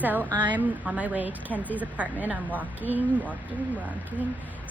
So I'm on my way to Kenzie's apartment. I'm walking.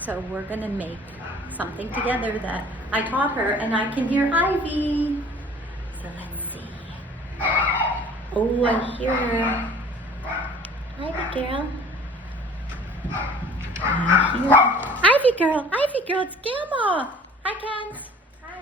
So we're gonna make something together that I taught her, and I can hear Ivy. So let's see. Oh, I hear her. Ivy girl. I hear Ivy girl, it's Grandma. Hi, Ken. Hi.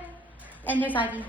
And there's Ivy.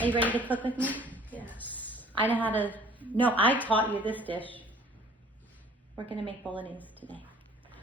Are you ready to cook with me? Yes. I know how to. No, I taught you this dish. We're gonna make bolognese today.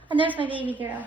And there's my baby girl.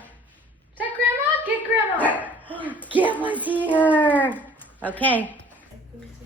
Is that Grandma? Get Grandma. Grandma's here. Okay.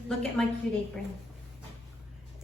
Look at my cute apron.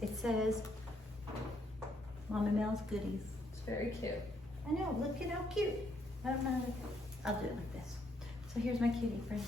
It says Mama Mel's Goodies. It's very cute. I know. Look at how cute. I don't know how to. I'll do it like this. So here's my cute apron.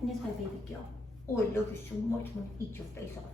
And there's my baby girl. Oh, I love you so much. I'm gonna eat your face off.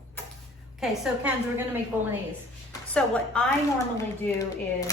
Okay, so Kenzie, we're gonna make bolognese. So what I normally do is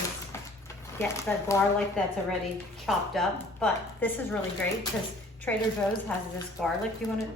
get the garlic that's already chopped up, but this is really great because Trader Joe's has this garlic. You wanna,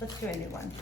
let's do a new one.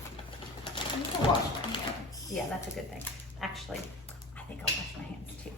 I need to wash my hands. Yeah, that's a good thing. Actually, I think I'll wash my hands too.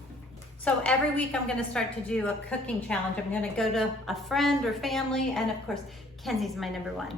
So every week I'm gonna start to do a cooking challenge. I'm gonna go to a friend or family, and of course, Kenzie's my number one.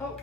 Oh,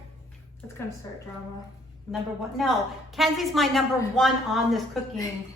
it's gonna start drama. Number one? No, Kenzie's my number one on this cooking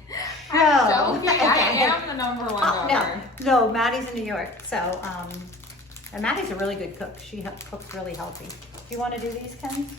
show. I'm joking. I am the number one daughter. No, Maddie's in New York. So, and Maddie's a really good cook. She cooks really healthy. Do you want to do these, Ken?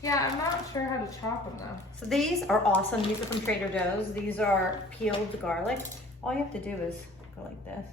Yeah, I'm not sure how to chop them though. So these are awesome. These are from Trader Joe's. These are peeled garlic. All you have to do is go like this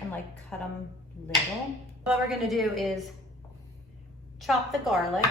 and like cut them little. What we're gonna do is chop the garlic.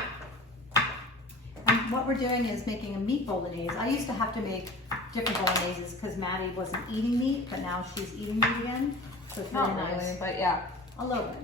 And what we're doing is making a meat bolognese. I used to have to make different bologneses because Maddie wasn't eating meat, but now she's eating meat again. So it's really Not nice. really, but yeah. A little bit.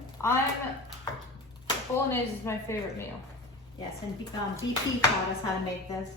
Bolognese is my favorite meal. Yes, and BP taught us how to make this,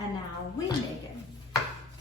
and now we make it.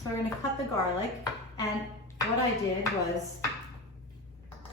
So we're gonna cut the garlic, and what I did was,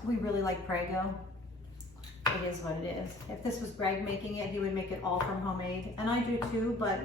we really like Prego. It is what it is. If this was Greg making it, he would make it all from homemade. And I do too, but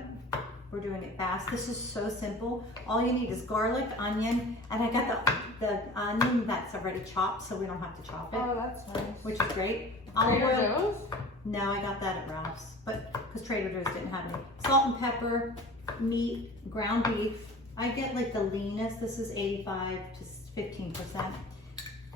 we're doing it fast. This is so simple. All you need is garlic, onion, and I got the onion that's already chopped, so we don't have to chop it. Oh, that's nice. Which is great. Trader Joe's? No, I got that at Ralph's, but because Trader Joe's didn't have any. Salt and pepper, meat, ground beef. I get like the leanest. This is 85 to 15%.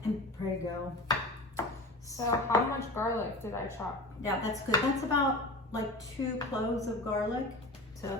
And Prego. So how much garlic did I chop? Yeah, that's good. That's about like 2 cloves of garlic. So,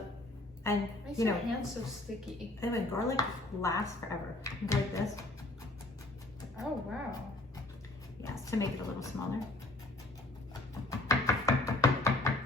and Makes you know, your hands so sticky. anyway, garlic lasts forever. You go like this. Oh wow. Yes, to make it a little smaller.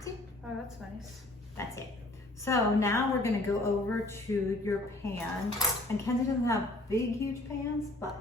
See? Oh, that's nice. That's it. So now we're gonna go over to your pan. And Kenzie doesn't have big, huge pans, but.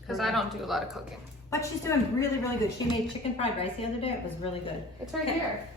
Because I don't do a lot of cooking. But she's doing really, really good. She made chicken fried rice the other day. It was really good. It's right here.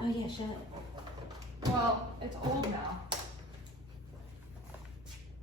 Oh yeah, shut up. Well, it's old now.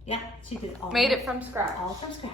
Yeah, she did all. Made it from scratch. all from scratch.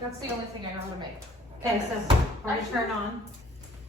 That's the only thing I know how to make. Okay, so we're gonna turn on.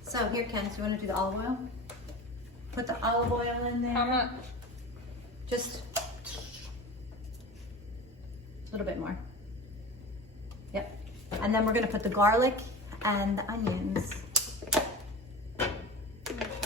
So here, Ken, do you want to do the olive oil? Put the olive oil in there. How much? Just a little bit more. Yep. And then we're gonna put the garlic and the onions. I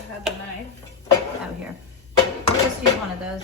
had the knife. Out here. I'll just use one of those.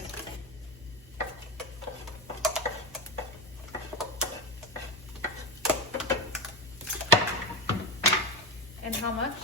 And how much?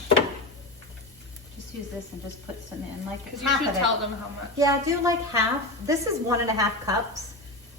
Just use this and just put some in, like Because you half should of it. tell them how much. Yeah, do like half. This is 1.5 cups.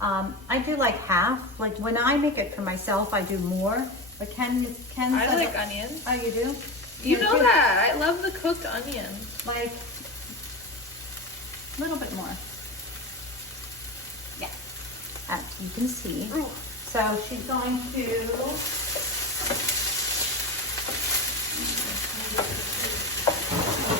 I do like half. Like when I make it for myself, I do more. But Ken I says, like onions. oh, you do? You know that. I love the cooked onions. Like a little bit more. Yeah, as you can see. Ooh. So she's going to.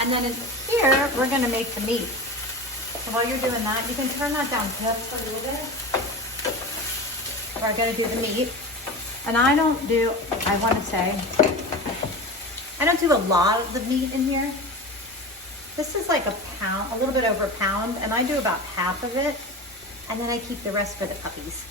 And then in here, we're gonna make the meat. So while you're doing that, you can turn that down just a little bit. We're gonna do the meat. And I don't do, I wanna say, I don't do a lot of the meat in here. This is like a pound, a little bit over a pound, and I do about half of it, and then I keep the rest for the puppies.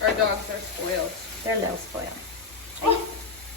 Our dogs are spoiled. They're a little spoiled.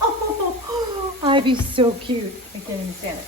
Oh, Ivy's so cute. I can't even stand it.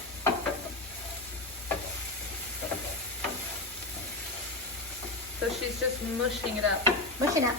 So she's just mushing it up. Mushing up,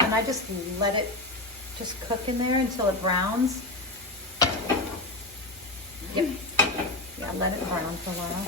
and I just let it just cook in there until it browns. Yep. Yeah, let it brown for a while.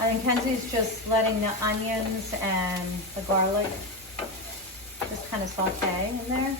And then Kenzie's just letting the onions and the garlic just kind of saute in there.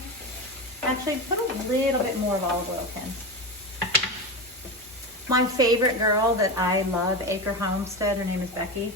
Actually, put a little bit more of olive oil, Ken. My favorite girl that I love, Acre Homestead, her name is Becky.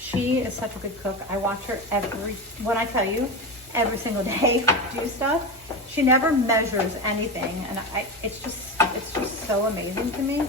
She is such a good cook. I watch her when I tell you, every single day do stuff. She never measures anything, and it's just so amazing to me.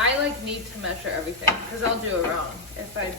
I need to measure everything because I'll do it wrong if I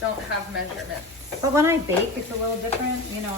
don't have measurements. But when I bake, it's a little different. You know,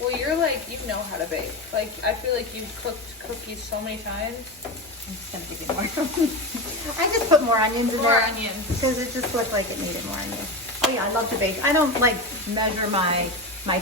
Well, you're like, you know how to bake. Like, I feel like you've cooked cookies so many times. I'm just gonna give you more. I just put more onions in there. More onions. Because it just looked like it needed more onions. Oh yeah, I love to bake. I don't like measure my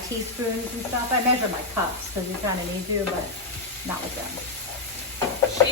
teaspoons and stuff. I measure my cups because you kind of need to, but not with them. Do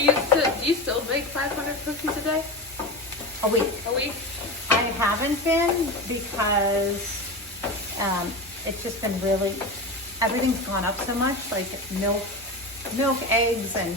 you still bake 500 cookies a day? A week. A week? I haven't been because it's just been really, everything's gone up so much, like milk, eggs, and...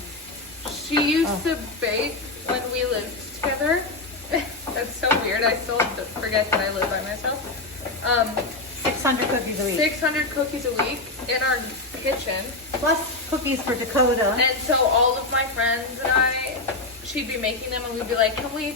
She used to bake when we lived together. That's so weird. I still forget that I live by myself. 600 cookies a week. 600 cookies a week in our kitchen. Plus cookies for Dakota. And so all of my friends and she'd be making them and we'd be like, can we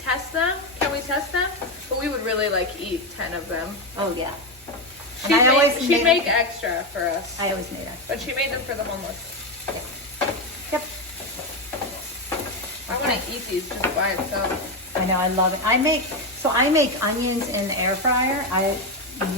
test them? Can we test them? But we would really eat 10 of them. Oh yeah. She'd make extra for us. I always made extra. But she made them for the homeless. Yep. I want to eat these just by itself. I know, I love it. I make onions in the air fryer. I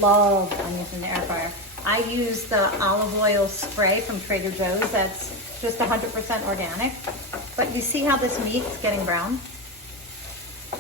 love onions in the air fryer. I use the olive oil spray from Trader Joe's. That's just 100% organic. But you see how this meat's getting brown?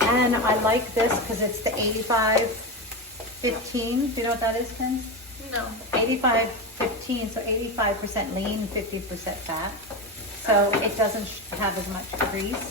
And I like this because it's the 85-15. Do you know what that is, Ken? No. 85-15, so 85% lean, 50% fat. So it doesn't have as much grease.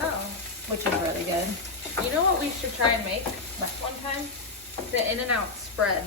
Oh. Which is really good. You know what we should try and make one time? The In-N-Out spread.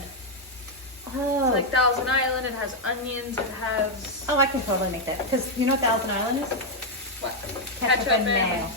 Oh. It's like Thousand Island. It has onions. It has... Oh, I can totally make that. Because you know what Thousand Island is? What? Ketchup and mayo.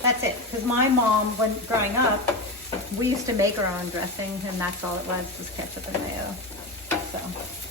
That's it. Because my mom, when growing up, we used to make our own dressing, and that's all it was ketchup and mayo. So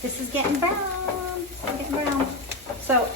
this is getting brown. It's getting brown. So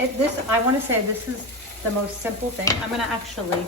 I want to say this is the most simple thing. I'm going to actually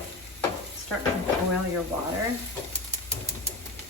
start to boil your water.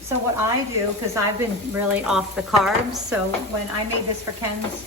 So what I do, because I've been really off the carbs, so when I made this for Ken's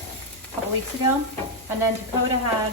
a couple weeks ago, and then Dakota had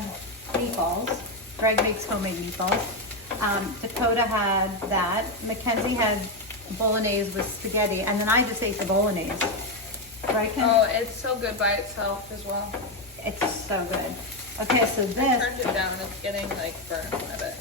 meatballs. Greg makes homemade meatballs. Dakota had that. Mackenzie had Bolognese with spaghetti, and then I just ate the Bolognese. Right, Ken? Oh, it's so good by itself as well. It's so good. Okay, so this... I turned it down. It's getting burned a bit.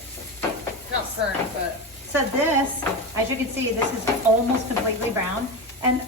Not burned, but... So this, as you can see, this is almost completely brown. And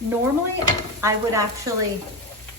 normally I would actually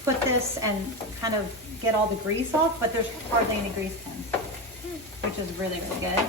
put this and kind of get all the grease off, but there's hardly any grease, Ken, which is really, really good.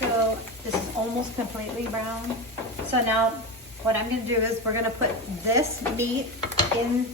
So this is almost completely brown. So now what I'm gonna do is we're gonna put this meat in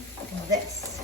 this.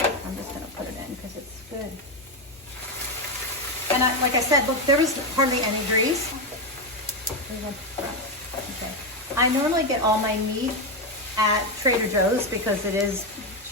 I'm just gonna put it in because it's good. And like I said, look, there was hardly any grease. Okay. I normally get all my meat at Trader Joe's because it is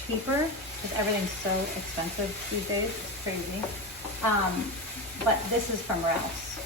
cheaper because everything's so expensive these days. It's crazy. But this is from Ralph's.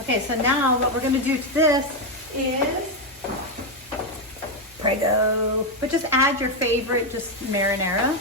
Okay, so now what we're gonna do to this is Prego. But just add your favorite, just marinara.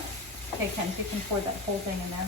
Okay, Ken, so you can pour that whole thing in there.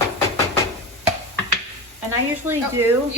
And I usually do.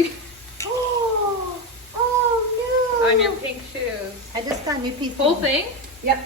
Oh no! On your pink shoes. I just got new pieces. Whole thing? Yep.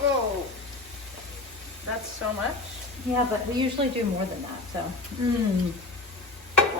Oh. That's so much. Yeah, but we usually do more than that, so.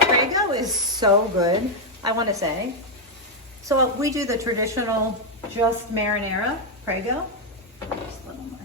Prego is so good, I want to say. So we do the traditional just marinara Prego. Just a little more.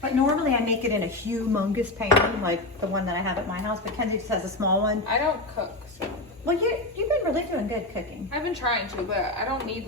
But normally I make it in a humongous pan, like the one that I have at my house, but Kenzie just has a small one. I don't cook, so. Well, you've been really doing good cooking. I've been trying to, but I don't need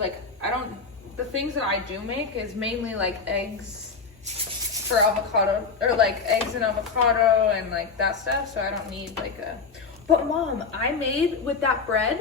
the things that I do make is mainly like eggs for avocado, or like eggs and avocado and like that stuff, so I don't need like a, but Mom, I made with that bread,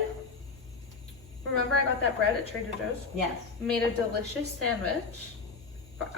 remember I got that bread at Trader Joe's? Yes. Made a delicious sandwich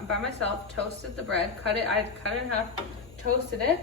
by myself, toasted the bread, I cut it in half, toasted it,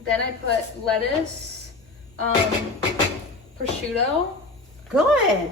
then I put lettuce, prosciutto. Good.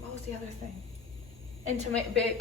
What was the other thing? And grape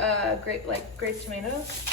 tomatoes.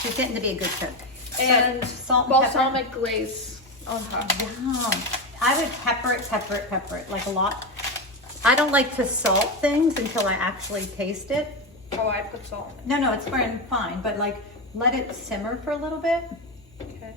She's getting to be a good cook. And so, salt and balsamic glaze on top. Yum. I would pepper it like a lot. I don't like to salt things until I actually taste it. Oh, I put salt in No, it's fine, but like let it simmer for a little bit. it. Okay.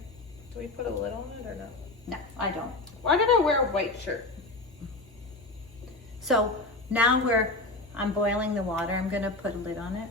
Do we put a lid on it or no? No, I don't. Why did I wear a white shirt? So now I'm boiling the water. I'm gonna put a lid on it.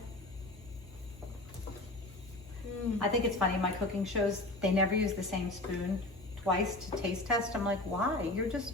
I think it's funny, in my cooking shows, they never use the same spoon twice to taste test. I'm like, why? You're just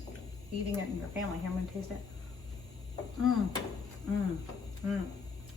eating it in your family. Here, I'm gonna taste it.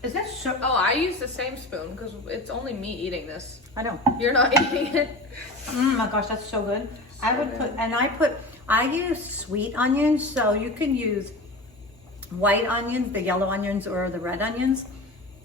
Is that so? Oh, I use the same spoon because it's only me eating this. I know. You're not eating it. My gosh, that's so good. I use sweet onions, so you can use white onions, the yellow onions, or the red onions.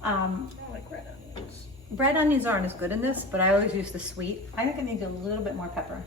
I don't like red onions. Red onions aren't as good in this, but I always use the sweet. I think I need a little bit more pepper.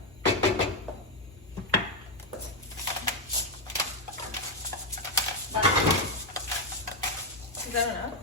Is that enough?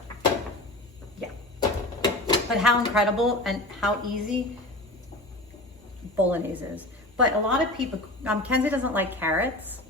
Yeah. But how incredible and how easy Bolognese is. But a lot of people, Kenzie doesn't like carrots,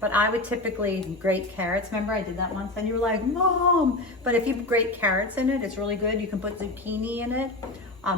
but I would typically grate carrots. Remember I did that once and you were like, Mom, but if you grate carrots in it, it's really good. You can put zucchini in it.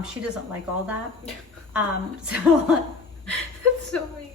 She doesn't like all that. So That's so mean.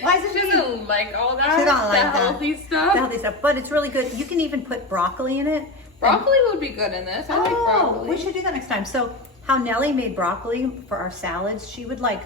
Why is it She doesn't like all that. She don't like that. Healthy stuff. The healthy stuff, but it's really good. You can even put broccoli in it. Broccoli would be good in this. I like broccoli. We should do that next time. So how Nellie made broccoli for our salads, she would like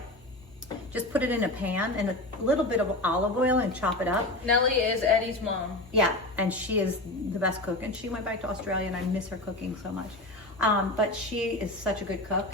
just put it in a pan and a little bit of olive oil and chop it up. Nellie is Eddie's mom. Yeah, and she is the best cook. And she went back to Australia and I miss her cooking so much. But she is such a good cook.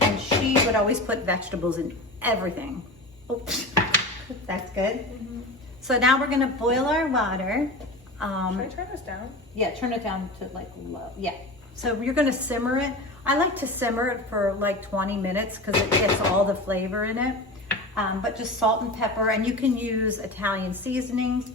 And she would always put vegetables in everything. Oops, that's good. So now we're gonna boil our water. Should I turn this down? Yeah, turn it down to like low. Yeah. So you're gonna simmer it. I like to simmer it for like 20 minutes because it gets all the flavor in it. But just salt and pepper, and you can use Italian seasonings.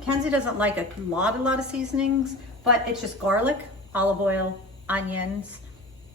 Kenzie doesn't like a lot of seasonings, but it's just garlic, olive oil, onions,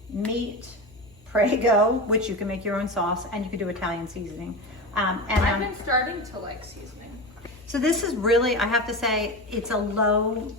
meat, Prego, which you can make your own sauce, and you can do Italian seasoning. I've been starting to like seasoning. So this is really, I have to say, it's a low,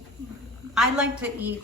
I like to eat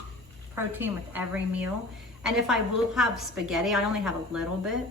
protein with every meal. And if I will have spaghetti, I only have a little bit.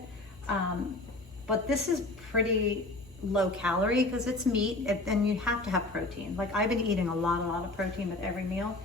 But this is pretty low calorie because it's meat and you have to have protein. Like I've been eating a lot of protein with every meal,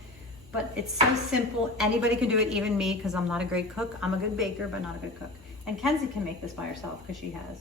but it's so simple. Anybody can do it, even me, because I'm not a great cook. I'm a good baker, but not a good cook. And Kenzie can make this by herself because she has.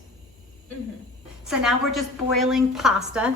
So now we're just boiling pasta.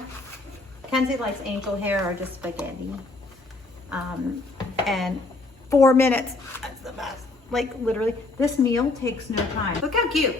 Kenzie likes angel hair or just spaghetti. And 4 minutes, that's the best. Like literally, this meal takes no time. Look how cute.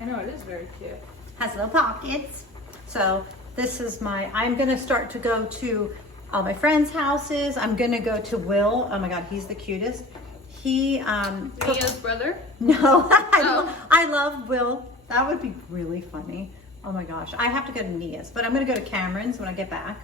I know, it is very cute. Has little pockets. So this is I'm gonna start to go to all my friends' houses. I'm gonna go to Will. Oh my God, he's the cutest. He, Mia's brother? No, I love Will. That would be really funny. Oh my gosh, I have to go to Mia's, but I'm gonna go to Cameron's when I get back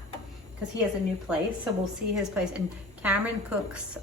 because he has a new place. So we'll see his place. And Cameron cooks.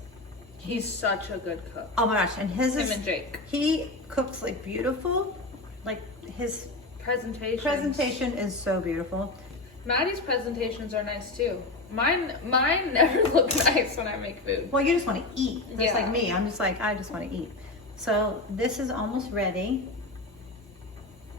He's such a good cook. Oh my gosh, and his Him and Jake. He cooks like beautiful. Like his presentation is so beautiful. Maddie's presentations are nice too. Mine never look nice when I make food. Well, you just want to eat, just Yeah. like me. I'm just like, I just want to eat. So this is almost ready.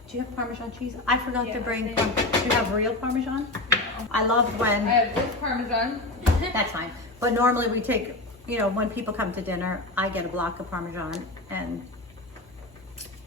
Do you have Parmesan cheese? I forgot to bring. Do you have real Parmesan? No. I love when. I have this Parmesan. That's fine. But normally we take, you know, when people come to dinner, I get a block of Parmesan and.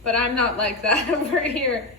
But I'm not like that over here.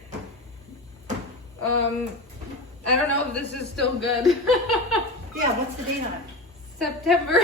I don't know if this is still good. Yeah, what's the date on it? September.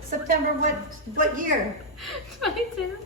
September what year? 22.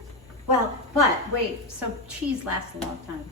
Well, but wait, so cheese lasts a long time.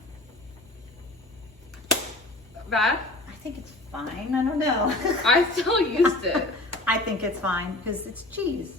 Bad? I think it's fine. I don't know. I still used it. I think it's fine because it's cheese.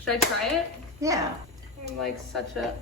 Should I try it? Yeah. I'm like such a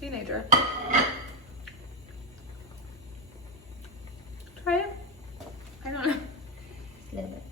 teenager. Try it. I don't know. Just a little bit.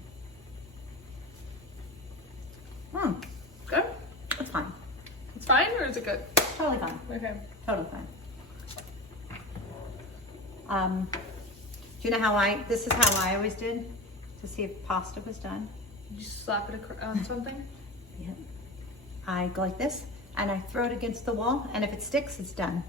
Good? It's fine. It's fine or is it good? Totally fine. Okay. Totally fine. Do you know how this is how I always did to see if pasta was done? You just slap it on something? Yeah. I go like this and I throw it against the wall, and if it sticks, it's done.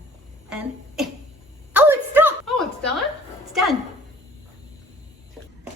And oh, it's done! Oh, it's done? It's done.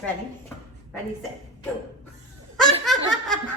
Ready? Ready, set, go.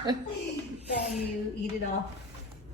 Then you eat it off.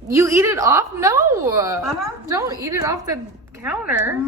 You eat it off? No! Don't eat it off the counter.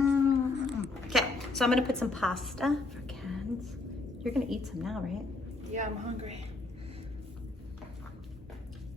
Okay, so I'm gonna put some pasta for Ken's. You're gonna eat some now, right? Yeah, I'm hungry.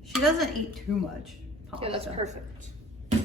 She doesn't eat too much pasta. Yeah, that's perfect. Okay.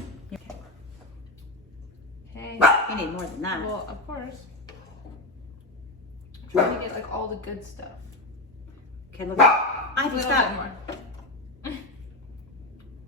Okay. You need more than that. Well, of course. I'm trying to get like all the good stuff. Okay, look. I A just little got bit more.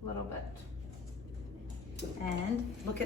A little bit. And look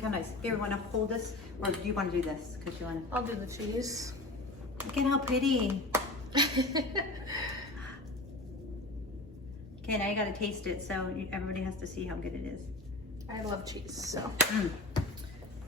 how nice. Here, you want to hold this, or do you want to do this? Because you want to. I'll do the cheese. Look at how pretty. Okay, now you got to taste it, so everybody has to see how good it is. I love cheese, so.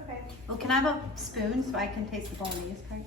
Okay. Well, can I have a spoon so I can taste the Bolognese, Carrie?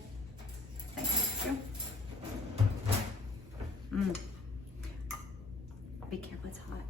Thank you. Be careful, it's hot.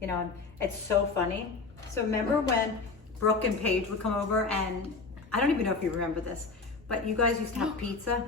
You know, it's so funny. So remember when Brooke and Paige would come over, and I don't even know if you remember this, but you guys used to have pizza,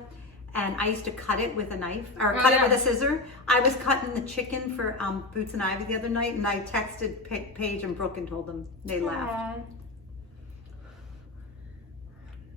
and I used to cut it with a knife, or cut it with a scissor. I was cutting the chicken for Boots and Ivy the other night, and I texted Paige and Brooke and told them. They laughed.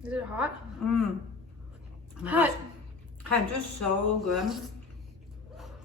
Is it hot? Hot. It's just so good.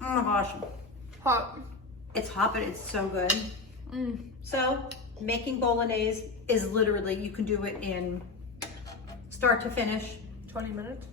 Oh my gosh. Hot. It's hot, but it's so good. So making Bolognese is literally, you can do it in start to finish. 20 minutes?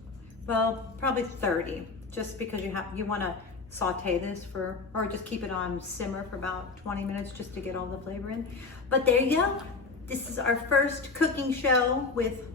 Well, probably 30, just because you want to saute this or just keep it on simmer for about 20 minutes just to get all the flavor in. But there you go. This is our first cooking show with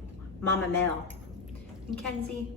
Mama Mel. And Kenzie,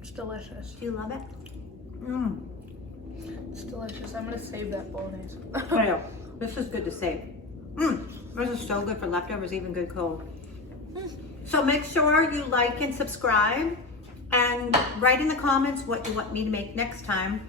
It's delicious. do you love it? It's delicious. I'm gonna save that bolognese. I know. This is good to save. This is so good for leftovers, even good cold. So make sure you like and subscribe and write in the comments what you want me to make next time.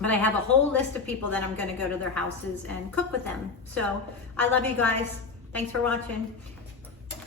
But I have a whole list of people that I'm going to go to their houses and cook with them. So I love you guys. Thanks for watching.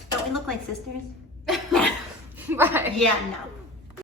Don't we look like sisters? Bye. Yeah, no.